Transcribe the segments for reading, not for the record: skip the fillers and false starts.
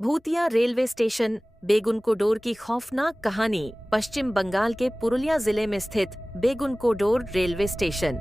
भूतिया railway station Begunkodor की खौफनाक कहानी। पश्चिम बंगाल के पुरुलिया जिले में स्थित बेगुनकोडोर रेलवे स्टेशन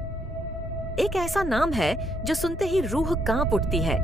एक ऐसा नाम है जो सुनते ही रूह कांप उठती है।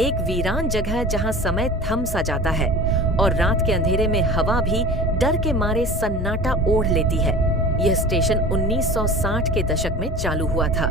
एक वीरान जगह जहां समय थम सा जाता है और रात के अंधेरे में हवा भी डर के मारे सन्नाटा ओढ़ लेती है। यह स्टेशन 1960 के दशक में चालू हुआ था,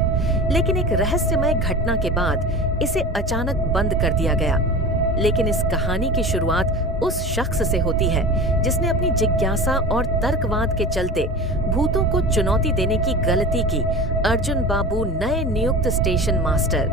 लेकिन एक रहस्यमय घटना के बाद इसे अचानक बंद कर दिया गया। लेकिन इस कहानी की शुरुआत उस शख्स से होती है जिसने अपनी जिज्ञासा और तर्कवाद के चलते भूतों को चुनौती देने की गलती की। अर्जुन बाबू, नए नियुक्त स्टेशन मास्टर।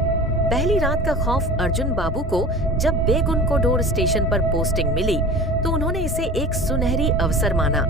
पहली रात का खौफ अर्जुन बाबू को जब बेगुनकोडोर स्टेशन पर पोस्टिंग मिली तो उन्होंने इसे एक सुनहरी अवसर माना,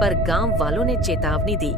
पर गांव वालों ने चेतावनी दी,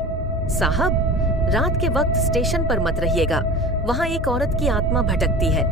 साहब, रात के वक्त स्टेशन पर मत रहिएगा, वहां एक औरत की आत्मा भटकती है।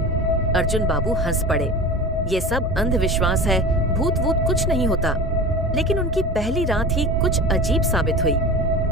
अर्जुन बाबू हंस पड़े। ये सब अंधविश्वास है, भूत वूत कुछ नहीं होता। लेकिन उनकी पहली रात ही कुछ अजीब साबित हुई।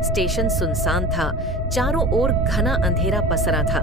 स्टेशन सुनसान था, चारों ओर घना अंधेरा पसरा था।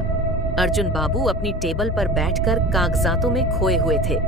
अर्जुन बाबू अपनी टेबल पर बैठकर कागजातों में खोए हुए थे।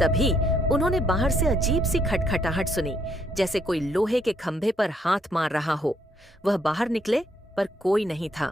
तभी उन्होंने बाहर से अजीब सी खटखटाहट सुनी, जैसे कोई लोहे के खंभे पर हाथ मार रहा हो। वह बाहर निकले पर कोई नहीं था।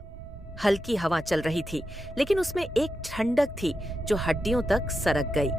हल्की हवा चल रही थी, लेकिन उसमें एक ठंडक थी जो हड्डियों तक सरक गई।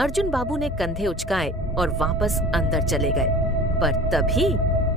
अर्जुन बाबू ने कंधे उचकाए और वापस अंदर चले गए। पर तभी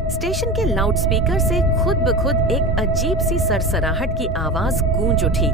स्टेशन के लाउडस्पीकर से खुद ब खुद एक अजीब सी सरसराहट की आवाज गूंज उठी।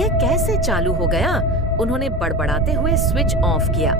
यह कैसे चालू हो गया? उन्होंने बड़बड़ाते हुए स्विच ऑफ किया।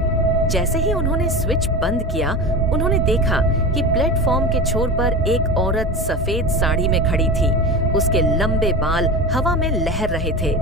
जैसे ही उन्होंने स्विच बंद किया, उन्होंने देखा कि प्लेटफॉर्म के छोर पर एक औरत सफेद साड़ी में खड़ी थी। उसके लंबे बाल हवा में लहर रहे थे।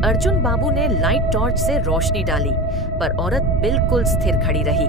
अर्जुन बाबू ने लाइट टॉर्च से रोशनी डाली, पर औरत बिल्कुल स्थिर खड़ी रही।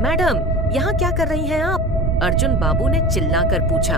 मैडम, यहाँ क्या कर रही हैं आप? अर्जुन बाबू ने चिल्लाकर पूछा।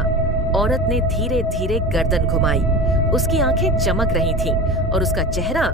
औरत ने धीरे धीरे गर्दन घुमाई। उसकी आंखें चमक रही थीं और उसका चेहरा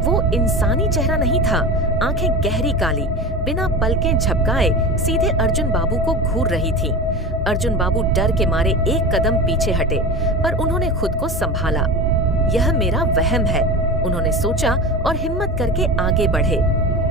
वो इंसानी चेहरा नहीं था। आंखें गहरी काली, बिना पलकें झपकाए सीधे अर्जुन बाबू को घूर रही थीं। अर्जुन बाबू डर के मारे एक कदम पीछे हटे, पर उन्होंने खुद को संभाला। यह मेरा वहम है, उन्होंने सोचा और हिम्मत करके आगे बढ़े।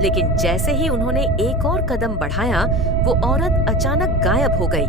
लेकिन जैसे ही उन्होंने एक और कदम बढ़ाया, वो औरत अचानक गायब हो गई।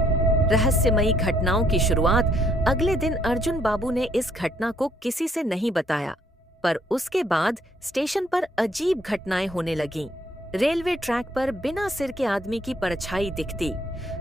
रहस्यमयी घटनाओं की शुरुआत अगले दिन अर्जुन बाबू ने इस घटना को किसी से नहीं बताया, पर उसके बाद स्टेशन पर अजीब घटनाएं होने लगीं। रेलवे ट्रैक पर बिना सिर के आदमी की परछाई दिखती,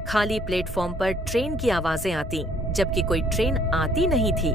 खाली प्लेटफॉर्म पर ट्रेन की आवाजें आती, जबकि कोई ट्रेन आती नहीं थी।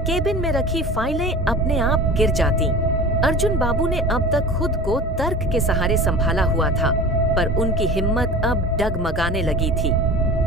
केबिन में रखी फाइलें अपने आप गिर जाती। अर्जुन बाबू ने अब तक खुद को तर्क के सहारे संभाला हुआ था, पर उनकी हिम्मत अब डगमगाने लगी थी।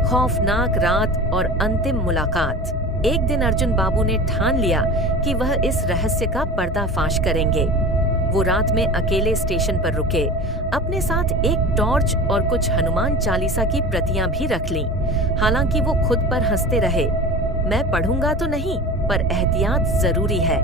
खौफनाक रात और अंतिम मुलाकात। एक दिन अर्जुन बाबू ने ठान लिया कि वह इस रहस्य का पर्दाफाश करेंगे। वो रात में अकेले स्टेशन पर रुके, अपने साथ एक टॉर्च और कुछ हनुमान चालीसा की प्रतियां भी रख लीं। हालांकि वो खुद पर हंसते रहे, मैं पढ़ूंगा तो नहीं, पर एहतियात जरूरी है।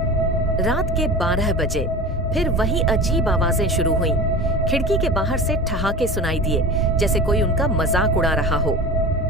रात के 12 बजे फिर वही अजीब आवाजें शुरू हुईं। खिड़की के बाहर से ठहाके सुनाई दिए, जैसे कोई उनका मजाक उड़ा रहा हो।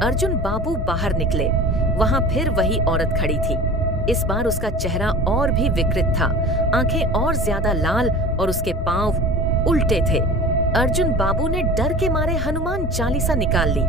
अर्जुन बाबू बाहर निकले। वहां फिर वही औरत खड़ी थी। इस बार उसका चेहरा और भी विकृत था, आंखें और ज्यादा लाल और उसके पांव उल्टे थे। अर्जुन बाबू ने डर के मारे हनुमान चालीसा निकाल ली,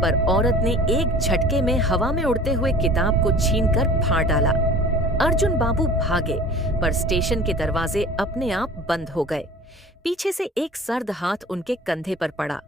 पर औरत ने एक झटके में हवा में उड़ते हुए किताब को छीनकर फाड़ डाला। अर्जुन बाबू भागे, पर स्टेशन के दरवाजे अपने आप बंद हो गए। पीछे से एक सर्द हाथ उनके कंधे पर पड़ा।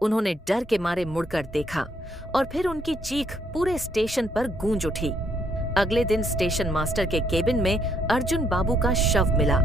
उन्होंने डर के मारे मुड़कर देखा और फिर उनकी चीख पूरे स्टेशन पर गूंज उठी। अगले दिन स्टेशन मास्टर के केबिन में अर्जुन बाबू का शव मिला।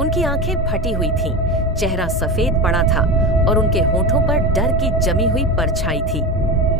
उनकी आंखें फटी हुई थीं, चेहरा सफेद पड़ा था और उनके होठों पर डर की जमी हुई परछाई थी।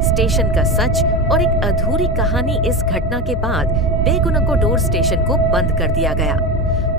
स्टेशन का सच और एक अधूरी कहानी। इस घटना के बाद बेगुनकोडोर स्टेशन को बंद कर दिया गया।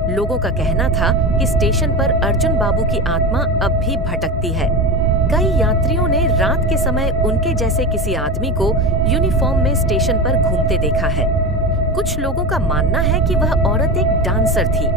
लोगों का कहना था कि स्टेशन पर अर्जुन बाबू की आत्मा अब भी भटकती है। कई यात्रियों ने रात के समय उनके जैसे किसी आदमी को यूनिफॉर्म में स्टेशन पर घूमते देखा है। कुछ लोगों का मानना है कि वह औरत एक डांसर थी,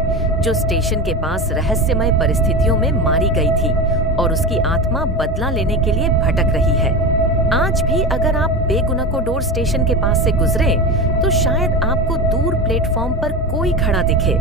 जो स्टेशन के पास रहस्यमय परिस्थितियों में मारी गई थी और उसकी आत्मा बदला लेने के लिए भटक रही है। आज भी अगर आप बेगुनकोडोर स्टेशन के पास से गुजरे तो शायद आपको दूर प्लेटफॉर्म पर कोई खड़ा दिखे।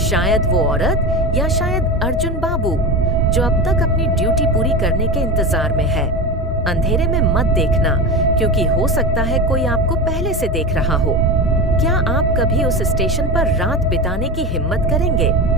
शायद वो औरत या शायद अर्जुन बाबू, जो अब तक अपनी ड्यूटी पूरी करने के इंतजार में है। अंधेरे में मत देखना, क्योंकि हो सकता है कोई आपको पहले से देख रहा हो। क्या आप कभी उस स्टेशन पर रात बिताने की हिम्मत करेंगे?